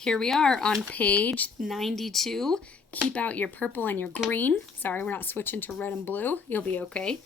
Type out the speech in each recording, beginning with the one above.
Here we are on page 92. Keep out your purple and your green. Sorry, we're not switching to red and blue. You'll be okay.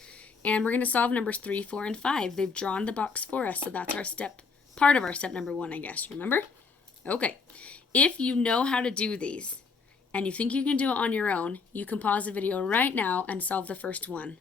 And we're going to solve numbers 3, 4, and 5. They've drawn the box for us, so that's our step, part of our step number 1, I guess. Remember? Okay. If you know how to do these and you think you can do it on your own, you can pause the video right now and solve the first one.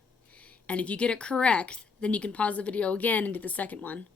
And if you get it correct, then you can pause the video again and do the second one.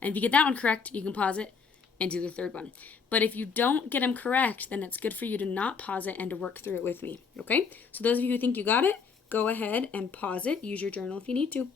And if you get that one correct, you can pause it and do the third one. But if you don't get them correct, then it's good for you to not pause it and to work through it with me. Okay? So those of you who think you got it, go ahead and pause it. Use your journal if you need to.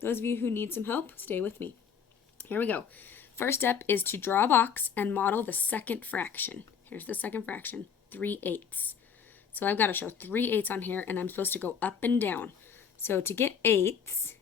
Those of you who need some help, stay with me. Here we go. First step is to draw a box and model the second fraction. Here's the second fraction, 3/8. So I've got to show 3/8 on here, and I'm supposed to go up and down. So to get eighths,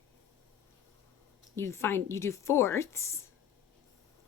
you do fourths,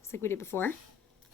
just like we did before.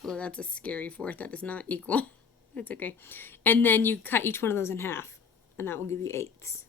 Well, that's a scary fourth. That is not equal. That's okay. And then you cut each one of those in half, and that will give you eighths.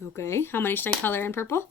Okay, how many should I color in purple?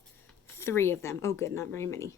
3 of them. Oh, good, not very many.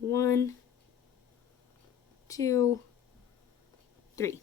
1, 2, 3.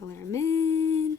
Color them in.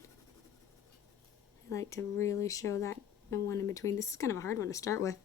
I like to really show that one in between. This is kind of a hard one to start with.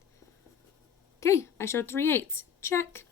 Okay, I showed 3/8. Check.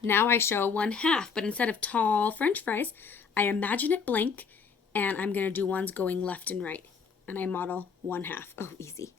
Now I show 1/2, but instead of tall French fries, I imagine it blank, and I'm going to do ones going left and right. And I model 1/2. Oh, easy.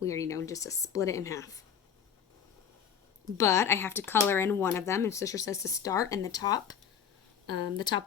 We already know just to split it in half. But I have to color in one of them. And Sister says to start in the top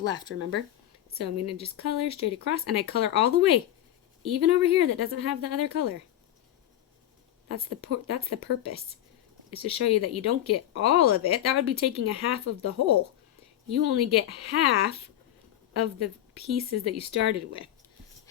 left, remember? So I'm going to just color straight across, and I color all the way, even over here that doesn't have the other color. That's the purpose, is to show you that you don't get all of it. That would be taking a half of the whole. You only get half of the pieces that you started with.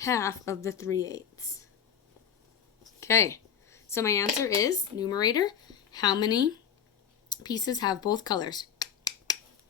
Half of the 3/8. Okay, so my answer is, numerator, how many pieces have both colors?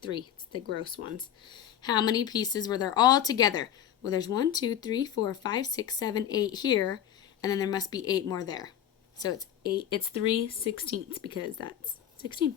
3. It's the gross ones. How many pieces were there all together? Well, there's 1, 2, 3, 4, 5, 6, 7, 8 here, and then there must be 8 more there. So it's 8. It's 3/16 because that's 16.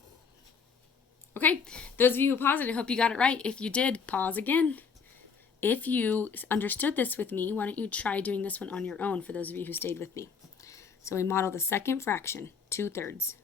Okay, those of you who paused it, I hope you got it right. If you did, pause again. If you understood this with me, why don't you try doing this one on your own for those of you who stayed with me? So we model the second fraction, 2/3,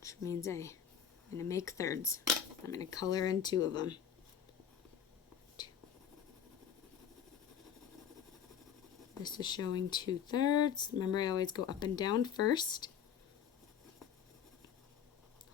which means I'm going to make thirds. I'm going to color in 2 of them. 2. This is showing 2/3. Remember, I always go up and down first.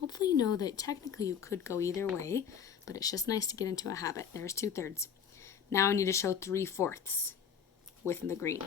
Hopefully you know that technically you could go either way, but it's just nice to get into a habit. There's 2/3. Now I need to show 3/4 with the green.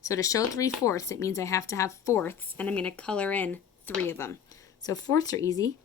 So to show 3/4, it means I have to have fourths, and I'm going to color in 3 of them. So fourths are easy,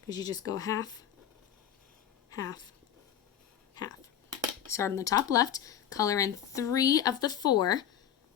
because you just go half, half, half. Start on the top left, color in 3 of the 4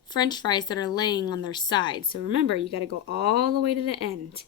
French fries that are laying on their side. So remember, you got to go all the way to the end.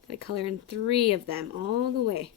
Got to color in 3 of them all the way.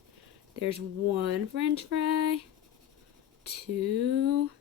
There's 1 French fry, 2,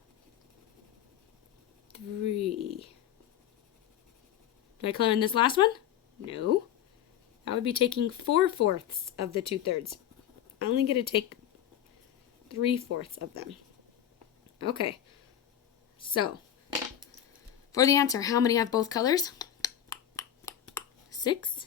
3. Do I color in this last one? No. That would be taking 4/4 of the 2/3. I only get to take 3/4 of them. Okay. So, for the answer, how many have both colors? 6.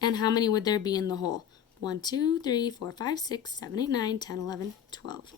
And how many would there be in the whole? 1, 2, 3, 4, 5, 6, 7, 8, 9, 10, 11, 12.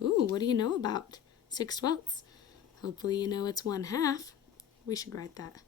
Ooh, what do you know about 6/12? Hopefully you know it's 1/2. We should write that.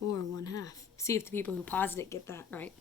Or 1/2. See if the people who paused it get that right.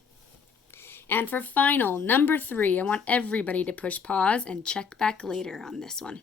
And for final, number 3, I want everybody to push pause and check back later on this one.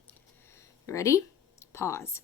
Ready? Pause.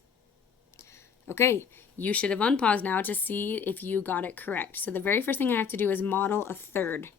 Okay, you should have unpaused now to see if you got it correct. So the very first thing I have to do is model a third.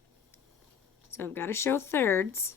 So I've got to show thirds,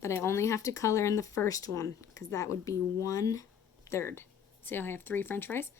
but I only have to color in the first one, because that would be 1/3. See how I have 3 French fries?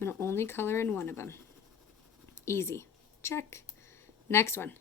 I'm going to only color in 1 of them. Easy. Check. Next one.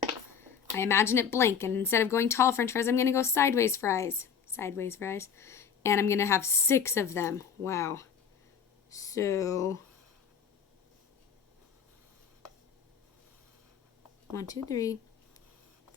I imagine it blank, and instead of going tall French fries, I'm going to go sideways fries. Sideways fries. And I'm going to have 6 of them. Wow. So 1, 2, 3,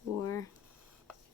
4,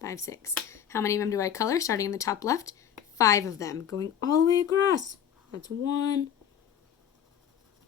5, 6. How many of them do I color? Starting in the top left, 5 of them, going all the way across. That's 1,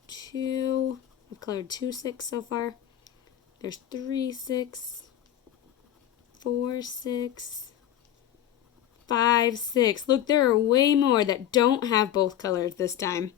2, I've colored 2 6 so far. There's 3 6, 4 6, 5 6. Look, there are way more that don't have both colors this time.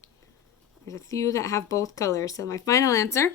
There's a few that have both colors. So my final answer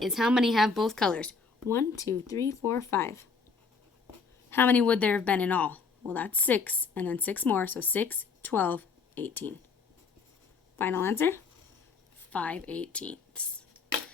is how many have both colors? 1, 2, 3, 4, 5. How many would there have been in all? Well, that's 6, and then 6 more, so 6, 12, 18. Final answer? 5/18.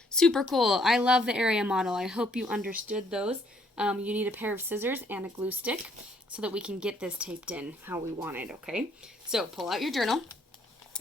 Super cool. I love the area model. I hope you understood those. You need a pair of scissors and a glue stick so that we can get this taped in how we want it, okay? So pull out your journal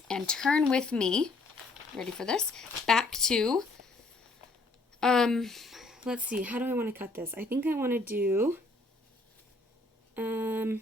and turn with me, ready for this, back to, let's see, how do I want to cut this? I think I want to do, we're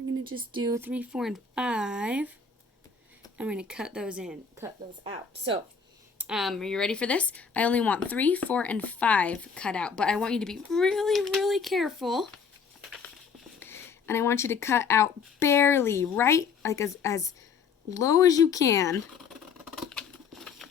going to just do 3, 4, and 5. I'm going to cut those out. So, are you ready for this? I only want 3, 4, and 5 cut out, but I want you to be really, really careful. And I want you to cut out barely, right, like as low as you can,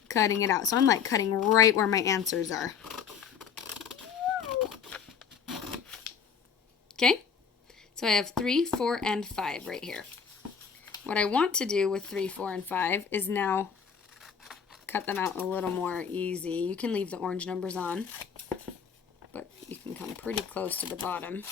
cutting it out. So I'm like cutting right where my answers are. Okay? So I have 3, 4, and 5 right here. What I want to do with 3, 4, and 5 is now cut them out a little more easy. You can leave the orange numbers on, but you can come pretty close to the bottom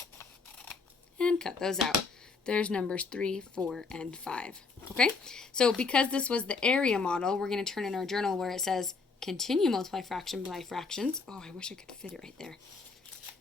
and cut those out. There's numbers 3, 4, and 5. Okay? So because this was the area model, we're going to turn in our journal where it says continue multiply fraction by fractions. Oh, I wish I could fit it right there.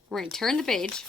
We're going to turn the page.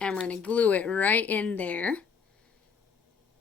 And we're going to glue it right in there.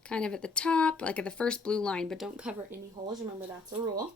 Kind of at the top, like at the first blue line, but don't cover any holes. Remember, that's a rule.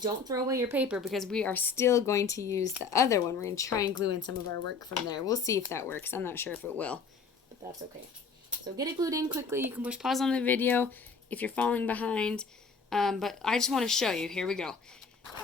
Don't throw away your paper because we are still going to use the other one. We're going to try and glue in some of our work from there. We'll see if that works. I'm not sure if it will, but that's okay. So get it glued in quickly. You can push pause on the video if you're falling behind. But I just want to show you. Here we go.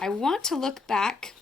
I want to look back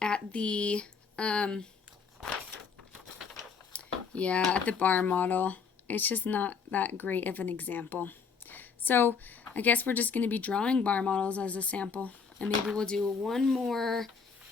at the, at the bar model. It's just not that great of an example. So I guess we're just going to be drawing bar models as a sample. And maybe we'll do one more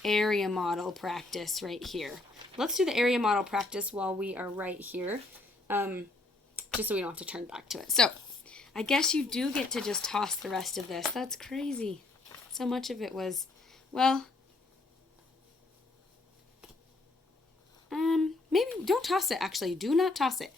area model practice right here. Let's do the area model practice while we are right here. Just so we don't have to turn back to it. So I guess you do get to just toss the rest of this. That's crazy. So much of it was, well, maybe don't toss it, actually. Do not toss it.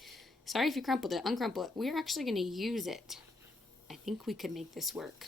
Sorry if you crumpled it. Uncrumple it. We're actually going to use it. I think we could make this work.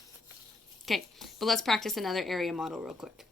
Okay, but let's practice another area model real quick.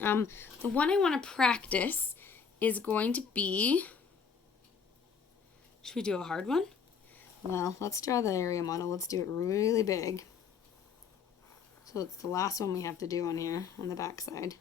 The one I want to practice is going to be, should we do a hard one? Well, let's draw the area model. Let's do it really big. So it's the last one we have to do on here, on the back side.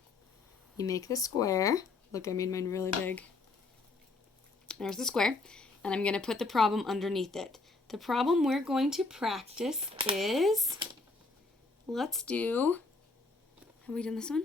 You make the square. Look, I made mine really big. There's the square. And I'm going to put the problem underneath it. The problem we're going to practice is, let's do, have we done this one?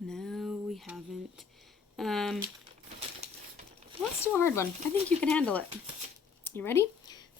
No, we haven't. Let's do a hard one. I think you can handle it. You ready?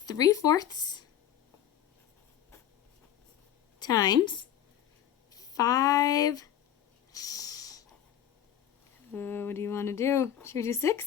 3/4 times 5. What do you want to do? Should we do 6?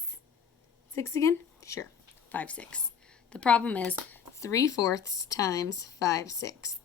6 again? Sure. 5 6. The problem is 3/4 times 5 6.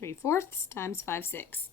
3/4 times 5 6.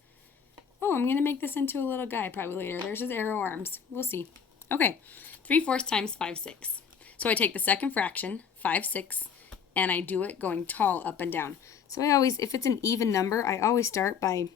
Oh, I'm going to make this into a little guy probably later. There's his arrow arms. We'll see. Okay. 3/4 times 5 6. So I take the second fraction, 5 6, and I do it going tall up and down. So I always, if it's an even number, I always start by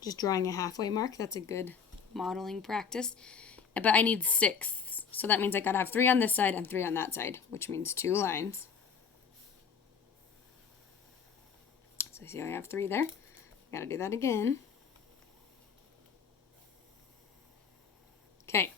just drawing a halfway mark. That's a good modeling practice. But I need 6. So that means I gotta have 3 on this side and 3 on that side, which means 2 lines. So see how I have 3 there? Gotta do that again. Okay.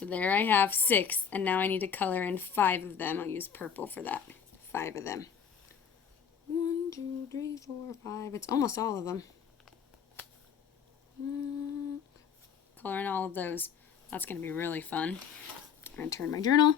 So there I have 6, and now I need to color in 5 of them. I'll use purple for that. 5 of them. 1, 2, 3, 4, 5. It's almost all of them. Coloring all of those. That's going to be really fun. I'm going to turn my journal.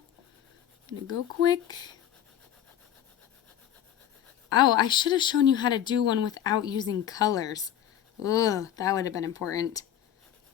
I'm going to go quick. Oh, I should have shown you how to do one without using colors. Ugh, that would have been important.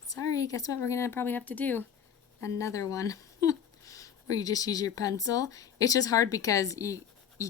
Sorry, guess what we're going to probably have to do? Another one. Where you just use your pencil. It's just hard because you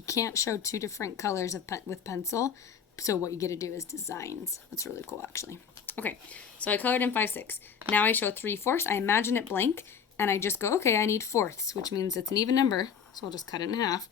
can't show 2 different colors with pencil. So what you get to do is designs. That's really cool, actually. Okay, so I colored in 5, 6. Now I show 3/4. I imagine it blank, and I just go, okay, I need 4ths, which means it's an even number. So I'll just cut it in half.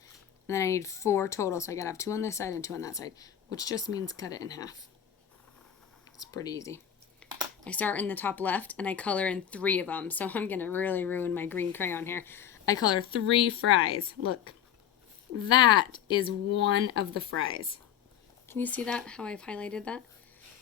And then I need 4 total, so I gotta have 2 on this side and 2 on that side, which just means cut it in half. It's pretty easy. I start in the top left, and I color in 3 of them, so I'm gonna really ruin my green crayon here. I color 3 fries. Look, that is one of the fries. Can you see that, how I've highlighted that?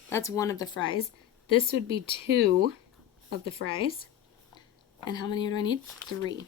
That's one of the fries. This would be 2 of the fries. And how many do I need? 3.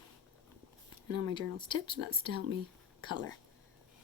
I know my journal's tipped, so that's to help me color.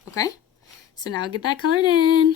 Okay? So now get that colored in.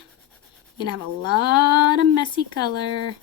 You're gonna have a lot of messy color.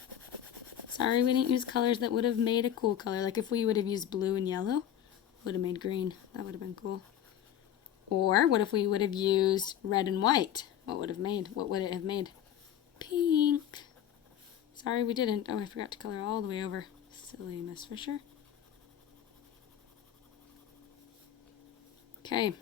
Sorry we didn't use colors that would have made a cool color. Like if we would have used blue and yellow, would have made green. That would have been cool. Or what if we would have used red and white? What would it have made? Pink. Sorry we didn't. Oh, I forgot to color all the way over. Silly Miss Fisher. Okay.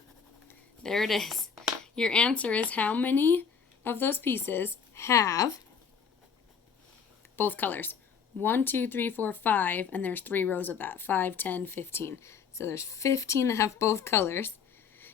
There it is. Your answer is how many of those pieces have both colors? 1, 2, 3, 4, 5, and there's 3 rows of that. 5, 10, 15. So there's 15 that have both colors.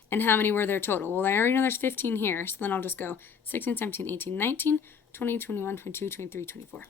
And how many were there total? Well, I already know there's 15 here, so then I'll just go 16, 17, 18, 19, 20, 21, 22, 23, 24.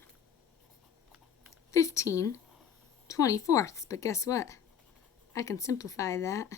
15 24ths. But guess what? I can simplify that.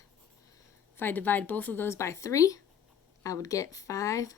If I divide both of those by 3, I would get 5/8.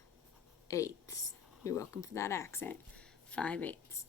You're welcome for that accent. 5/8.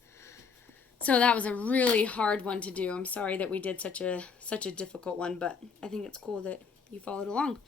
So that was a really hard one to do. I'm sorry that we did such a difficult one, but I think it's cool that you followed along.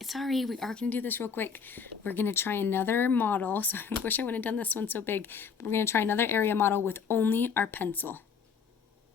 Sorry, we are going to do this real quick. We're going to try another model. So I wish I would have done this one so big. But we're going to try another area model with only our pencil.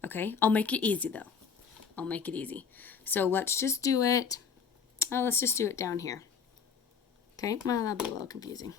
Okay? I'll make it easy, though. I'll make it easy. So let's just do it. Oh, let's just do it down here. Okay? Well, that'll be a little confusing.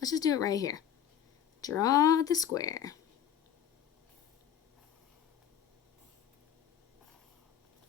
Let's just do it right here. Draw the square.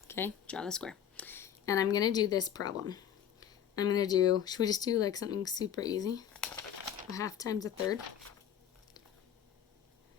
Okay? Draw the square. And I'm going to do this problem. I'm going to do, should we just do like something super easy? 1/2 times 1/3?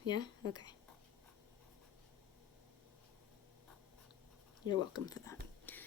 Yeah? Okay. You're welcome for that.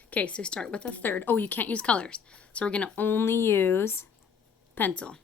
Okay, so start with 1/3. Oh, you can't use colors. So we're going to only use pencil.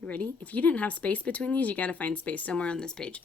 You ready? If you didn't have space between these, you got to find space somewhere on this page.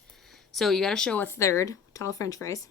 So you got to show 1/3 tall French fries.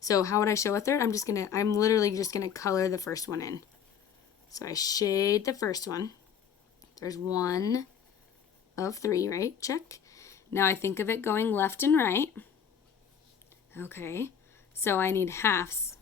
So how would I show 1/3? I'm literally just gonna color the first one in. So I shade the first one. There's 1 of 3, right? Check. Now I think of it going left and right. Okay. So I need halves.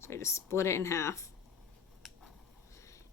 So I just split it in half.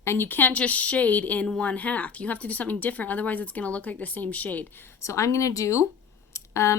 And you can't just shade in 1/2. You have to do something different, otherwise it's gonna look like the same shade. So I'm gonna do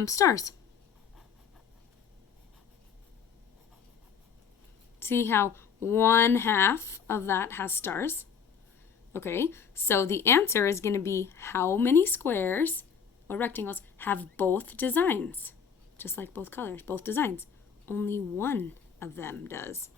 stars. See how 1/2 of that has stars? Okay, so the answer is going to be how many squares or rectangles have both designs? Just like both colors, both designs. Only one of them does.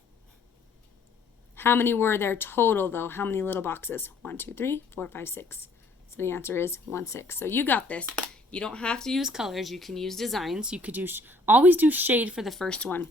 How many were there total, though? How many little boxes? 1, 2, 3, 4, 5, 6. So the answer is 1, 6. So you got this. You don't have to use colors. You can use designs. You could always do shade for the first one.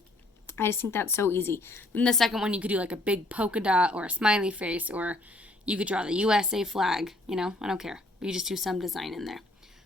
I just think that's so easy. Then the second one, you could do like a big polka dot or a smiley face, or you could draw the USA flag. You know, I don't care. You just do some design in there.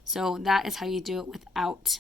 So that is how you do it without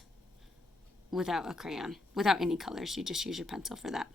a crayon, without any colors. You just use your pencil for that.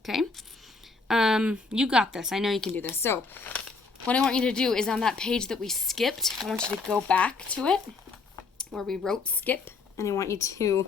Okay? You got this. I know you can do this. So what I want you to do is on that page that we skipped, I want you to go back to it where we wrote skip, and I want you to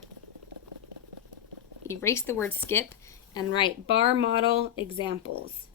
erase the word skip and write bar model examples.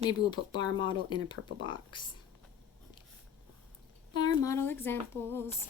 Maybe we'll put bar model in a purple box. Bar model examples.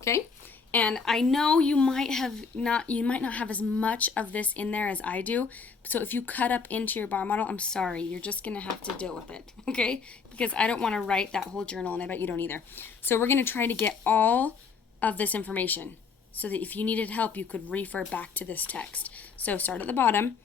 Okay? And I know you might not have as much of this in there as I do. So if you cut up into your bar model, I'm sorry, you're just going to have to deal with it, okay? Because I don't want to write that whole journal, and I bet you don't either. So we're going to try to get all of this information so that if you needed help, you could refer back to this text. So start at the bottom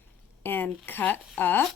and cut up,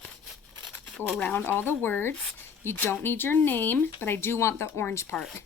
go around all the words. You don't need your name, but I do want the orange part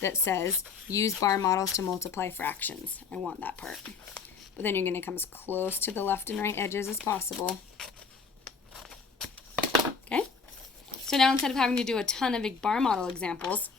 that says use bar models to multiply fractions. I want that part. But then you're going to come as close to the left and right edges as possible. Okay? So now instead of having to do a ton of bar model examples,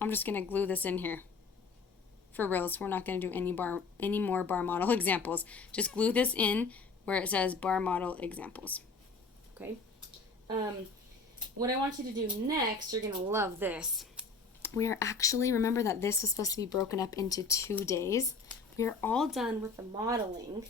I'm just going to glue this in here. For reals, we're not going to do any more bar model examples. Just glue this in where it says bar model examples. Okay? What I want you to do next, you're going to love this. We are actually, remember that this was supposed to be broken up into 2 days. We are all done with the modeling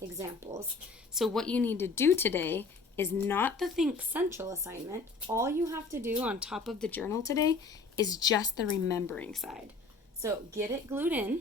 examples. So what you need to do today is not the Think Central assignment. All you have to do on top of the journal today is just the remembering side. So get it glued in,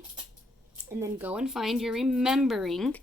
and then go and find your remembering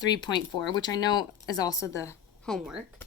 3.4, which I know is also the homework.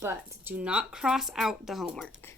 But do not cross out the homework.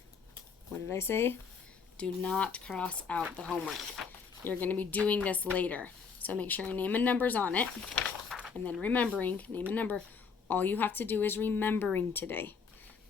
What did I say? Do not cross out the homework. You're going to be doing this later. So make sure your name and number's on it. And then remembering, name and number. All you have to do is remembering today.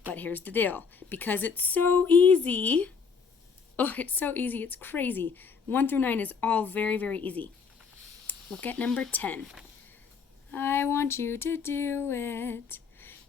But here's the deal. Because it's so easy. Oh, it's so easy. It's crazy. 1 through 9 is all very, very easy. Look at number 10. I want you to do it.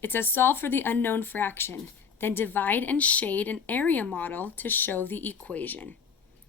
It says solve for the unknown fraction. Then divide and shade an area model to show the equation.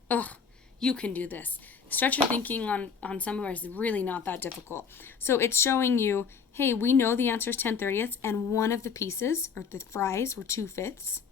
Oh, you can do this. Stretch your thinking on some of it is really not that difficult. So it's showing you, hey, we know the answer is 10/30, and one of the pieces, or the fries, were 2/5.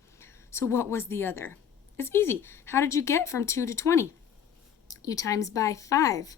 So what was the other? It's easy. How did you get from 2 to 20? You times by 5,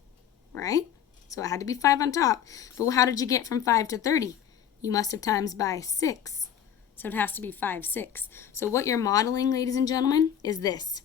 right? So it had to be 5 on top. But how did you get from 5 to 30? You must have times by 6. So it has to be 5, 6. So what you're modeling, ladies and gentlemen, is this.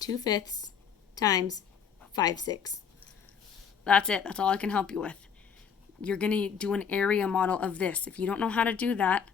2/5 times 5, 6. That's it. That's all I can help you with. You're going to do an area model of this. If you don't know how to do that,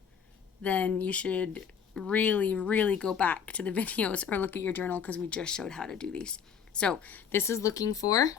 then you should really, really go back to the videos or look at your journal because we just showed how to do these. So this is looking for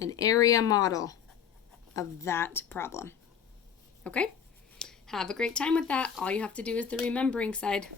an area model of that problem. Okay? Have a great time with that. All you have to do is the remembering side.